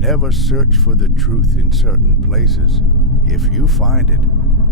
Never search for the truth in certain places. If you find it,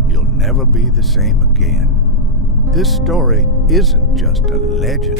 you'll never be the same again. This story isn't just a legend.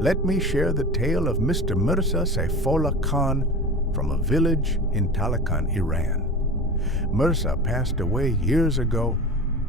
Let me share the tale of Mr. Mirza Seifollah Khan from a village in Taleqan, Iran. Mirza passed away years ago,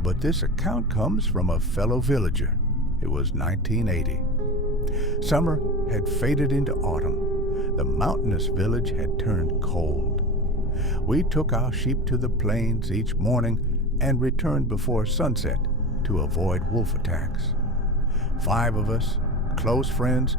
but this account comes from a fellow villager. It was 1980. Summer had faded into autumn. The mountainous village had turned cold. We took our sheep to the plains each morning and returned before sunset to avoid wolf attacks. 5 of us, close friends,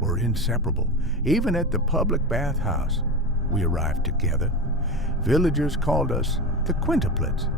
were inseparable. Even at the public bathhouse, we arrived together. Villagers called us the quintuplets,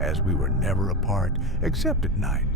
as we were never apart except at night.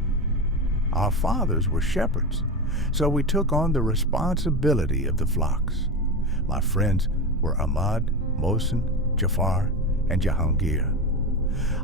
Our fathers were shepherds, so we took on the responsibility of the flocks. My friends were Ahmad, Mohsen, Jafar, and Jahangir.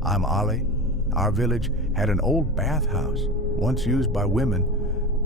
I'm Ali. Our village had an old bathhouse, once used by women,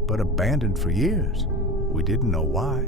but abandoned for years. We didn't know why.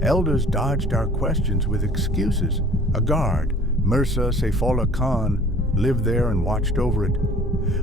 Elders dodged our questions with excuses. A guard, Mirza Seifollah Khan, lived there and watched over it.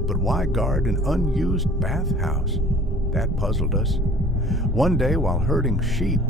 But why guard an unused bathhouse? That puzzled us. One day, while herding sheep,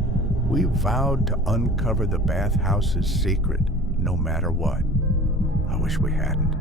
we vowed to uncover the bathhouse's secret, no matter what. I wish we hadn't.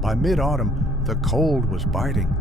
By mid-autumn, the cold was biting.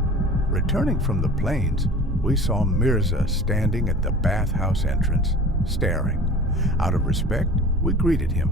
Returning from the plains, we saw Mirza standing at the bathhouse entrance, staring. Out of respect, we greeted him.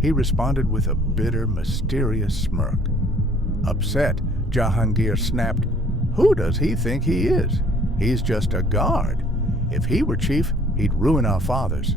He responded with a bitter, mysterious smirk. Upset, Jahangir snapped, "Who does he think he is? He's just a guard. If he were chief, he'd ruin our fathers."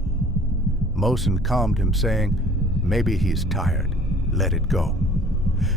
Mohsen calmed him, saying, "Maybe he's tired. Let it go."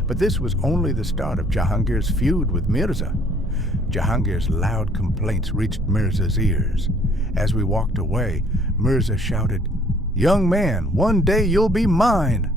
But this was only the start of Jahangir's feud with Mirza. Jahangir's loud complaints reached Mirza's ears. As we walked away, Mirza shouted, "Young man, one day you'll be mine."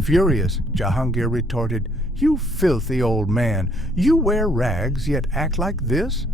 Furious, Jahangir retorted, "You filthy old man, you wear rags yet act like this?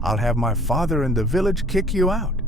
I'll have my father in the village kick you out."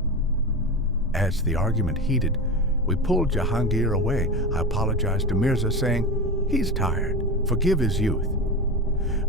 As the argument heated, we pulled Jahangir away. I apologized to Mirza, saying, "He's tired. Forgive his youth."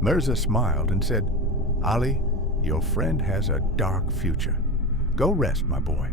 Mirza smiled and said, "Ali, your friend has a dark future. Go rest, my boy."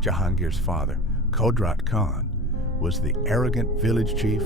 Jahangir's father, Kodrat Khan, was the arrogant village chief.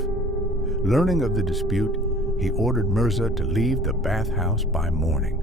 Learning of the dispute, he ordered Mirza to leave the bathhouse by morning.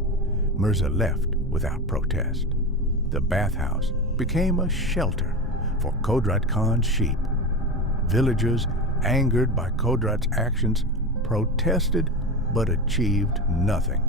Mirza left without protest. The bathhouse became a shelter for Kodrat Khan's sheep. Villagers, angered by Kodrat's actions, protested but achieved nothing.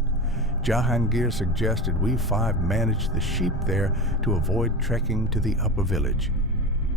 Jahangir suggested we 5 manage the sheep there to avoid trekking to the upper village.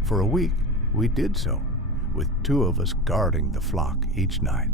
For a week, we did so, with 2 of us guarding the flock each night.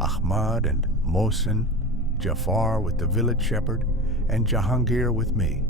Ahmad and Mohsen, Jafar with the village shepherd, and Jahangir with me.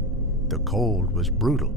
The cold was brutal.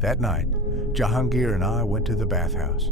That night, Jahangir and I went to the bathhouse.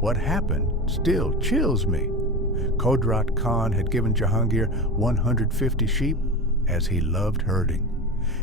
What happened still chills me. Kodrat Khan had given Jahangir 150 sheep, as he loved herding.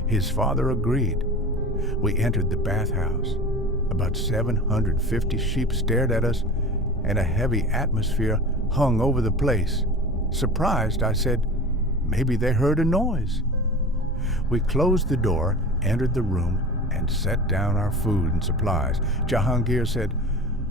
His father agreed. We entered the bathhouse. About 750 sheep stared at us, and a heavy atmosphere hung over the place. Surprised, I said, "Maybe they heard a noise." We closed the door, entered the room, and set down our food and supplies. Jahangir said,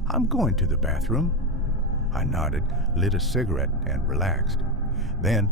"I'm going to the bathroom." I nodded, lit a cigarette, and relaxed. Then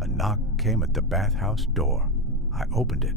a knock came at the bathhouse door. I opened it,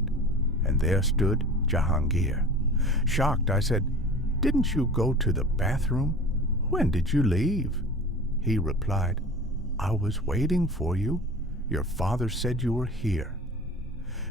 and there stood Jahangir. Shocked, I said, "Didn't you go to the bathroom? When did you leave?" He replied, "I was waiting for you. Your father said you were here."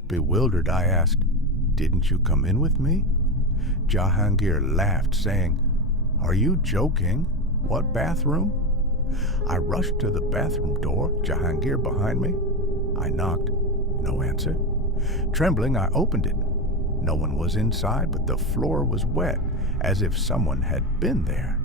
Bewildered, I asked, "Didn't you come in with me?" Jahangir laughed, saying, "Are you joking? What bathroom?" I rushed to the bathroom door, Jahangir behind me. I knocked. No answer. Trembling, I opened it. No one was inside, but the floor was wet, as if someone had been there.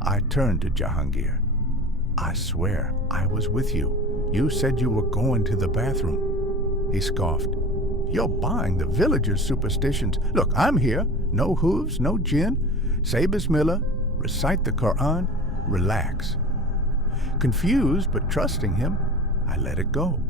I turned to Jahangir. "I swear I was with you. You said you were going to the bathroom." He scoffed. "You're buying the villagers' superstitions. Look, I'm here. No hooves, no jinn. Say Bismillah. recite the Quran, relax. Confused but trusting him, I let it go.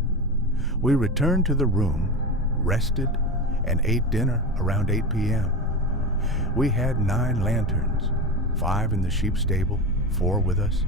We returned to the room, rested, and ate dinner around 8 p.m. We had 9 lanterns, 5 in the sheep stable, 4 with us.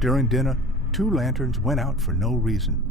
During dinner, 2 lanterns went out for no reason.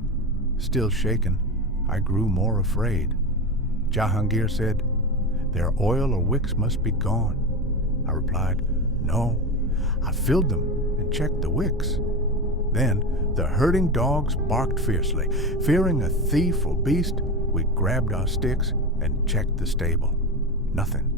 Still shaken, I grew more afraid. Jahangir said, "Their oil or wicks must be gone." I replied, "No, I filled them and checked the wicks." Then the herding dogs barked fiercely. Fearing a thief or beast, we grabbed our sticks and checked the stable. Nothing.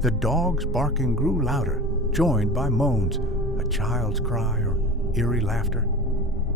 The dogs' barking grew louder, joined by moans, a child's cry or eerie laughter.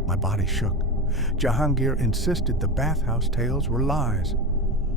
My body shook. Jahangir insisted the bathhouse tales were lies.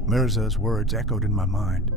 Mirza's words echoed in my mind.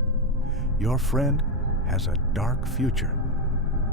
"Your friend has a dark future."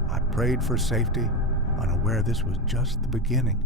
I prayed for safety, unaware this was just the beginning,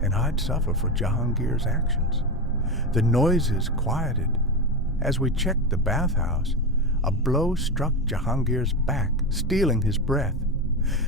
and I'd suffer for Jahangir's actions. The noises quieted. As we checked the bathhouse, a blow struck Jahangir's back, stealing his breath.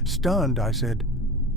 Stunned, I said,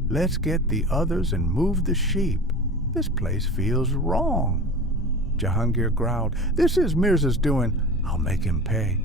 "Let's get the others and move the sheep. This place feels wrong." Jahangir growled, "This is Mirza's doing. I'll make him pay."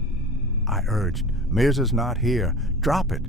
I urged, "Mirza's not here. Drop it."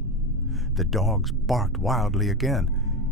The dogs barked wildly again.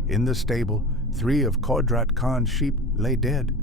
In the stable, 3 of Qudrat Khan's sheep lay dead.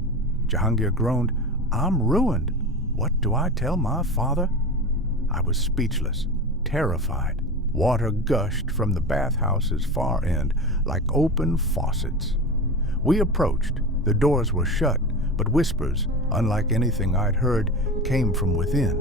Jahangir groaned, "I'm ruined. What do I tell my father?" I was speechless, terrified. Water gushed from the bathhouse's far end like open faucets. We approached. The doors were shut, but whispers, unlike anything I'd heard, came from within.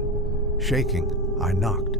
Shaking, I knocked.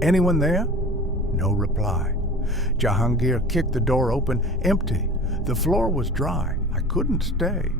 "Anyone there?" No reply. Jahangir kicked the door open, empty. The floor was dry. I couldn't stay.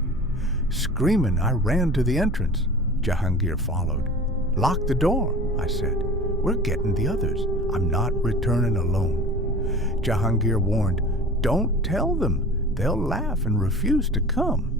Screaming, I ran to the entrance. Jahangir followed. "Lock the door," I said. "We're getting the others. I'm not returning alone." Jahangir warned, "Don't tell them. They'll laugh and refuse to come."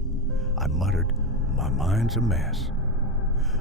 I muttered, "My mind's a mess."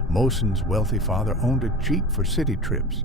Mohsin's wealthy father owned a jeep for city trips.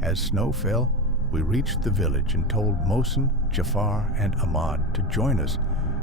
As snow fell, we reached the village and told Mohsin, Jafar, and Ahmad to join us,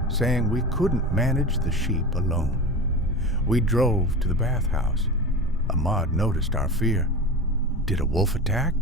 saying we couldn't manage the sheep alone. We drove to the bathhouse. Ahmad noticed our fear. "Did a wolf attack?"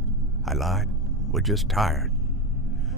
I lied. "We're just tired."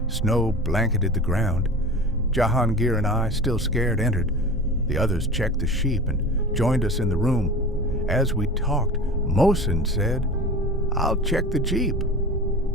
Snow blanketed the ground. Jahangir and I, still scared, entered. The others checked the sheep and joined us in the room. As we talked, Mohsin said, "I'll check the jeep."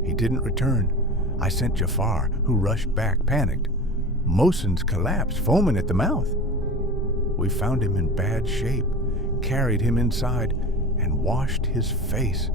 He didn't return. I sent Jafar, who rushed back, panicked. Mohsin's collapsed, foaming at the mouth. We found him in bad shape, carried him inside, and washed his face.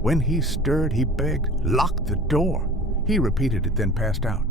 When he stirred, he begged, "Lock the door." He repeated it, then passed out.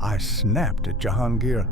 I snapped at Jahangir.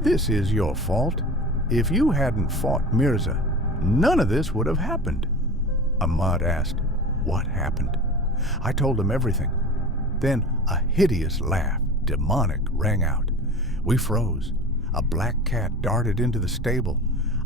"This is your fault. If you hadn't fought Mirza, none of this would have happened." Ahmad asked, "What happened?" I told him everything. Then a hideous laugh, demonic, rang out. We froze. A black cat darted into the stable.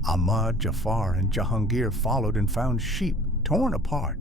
Ahmad, Jafar, and Jahangir followed and found sheep torn apart.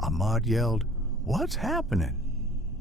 Ahmad yelled, "What's happening?"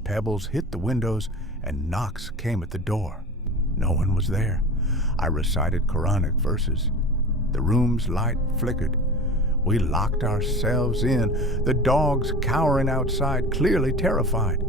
Pebbles hit the windows and knocks came at the door. No one was there. I recited Quranic verses. The room's light flickered. We locked ourselves in, the dogs cowering outside, clearly terrified.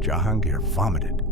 Jahangir vomited.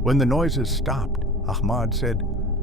When the noises stopped, Ahmad said,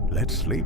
"Let's sleep.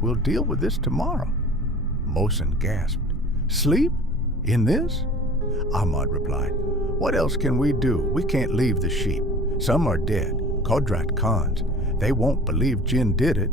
We'll deal with this tomorrow." Mohsin gasped. "Sleep? In this?" Ahmad replied, "What else can we do? We can't leave the sheep. Some are dead, Qudrat Khans. They won't believe Jinn did it."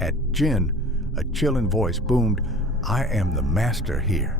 At Jinn, a chilling voice boomed, "I am the master here."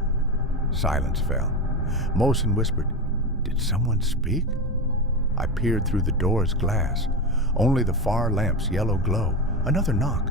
Silence fell. Mohsin whispered, "Did someone speak?" I peered through the door's glass. Only the far lamp's yellow glow. Another knock.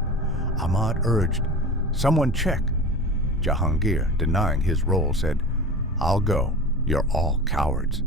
Ahmad urged, "Someone check." Jahangir, denying his role, said, "I'll go. You're all cowards."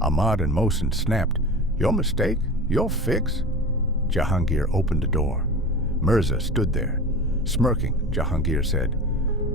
Ahmad and Mohsin snapped, "Your mistake? Your fix?" Jahangir opened the door. Mirza stood there. Smirking, Jahangir said,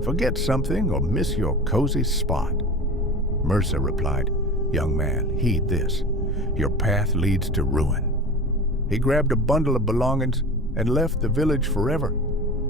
"Forget something or miss your cozy spot." Mirza replied, "Young man, heed this. your path leads to ruin. He grabbed a bundle of belongings and left the village forever.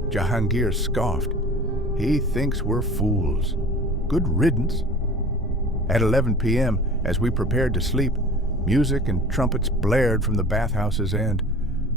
Jahangir scoffed. He thinks we're fools. Good riddance. At 11 p.m., as we prepared to sleep, music and trumpets blared from the bathhouse's end.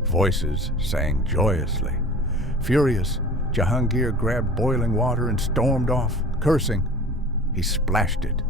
Voices sang joyously. Furious, Jahangir grabbed boiling water and stormed off, cursing. He splashed it.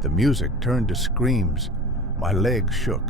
The music turned to screams. My legs shook.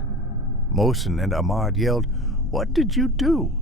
Mohsen and Ahmad yelled, "What did you do?"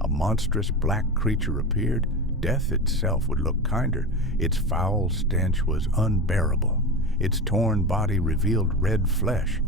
A monstrous black creature appeared. Death itself would look kinder. Its foul stench was unbearable. Its torn body revealed red flesh.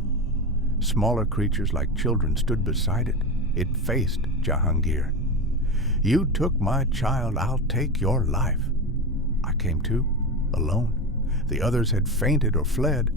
Smaller creatures like children stood beside it. It faced Jahangir. "You took my child, I'll take your life." I came to, alone. The others had fainted or fled.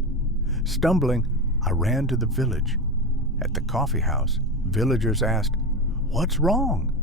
Stumbling, I ran to the village. At the coffee house, villagers asked, "What's wrong?"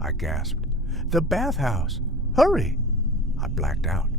I gasped. "The bathhouse! Hurry!" I blacked out.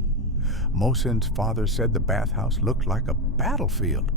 Mohsen's father said the bathhouse looked like a battlefield.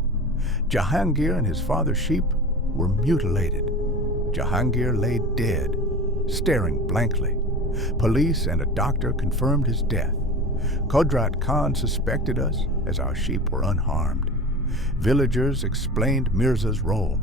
Jahangir and his father's sheep were mutilated. Jahangir lay dead, staring blankly. Police and a doctor confirmed his death. Qudrat Khan suspected us, as our sheep were unharmed. Villagers explained Mirza's role.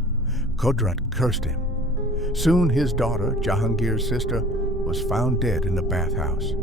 Qudrat cursed him. Soon his daughter, Jahangir's sister, was found dead in the bathhouse.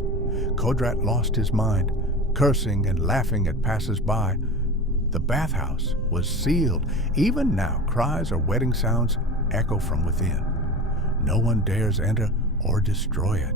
Qudrat lost his mind, cursing and laughing at passers-by. The bathhouse was sealed. Even now, cries or wedding sounds echo from within. No one dares enter or destroy it.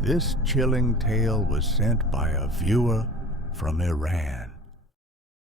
This chilling tale was sent by a viewer from Iran.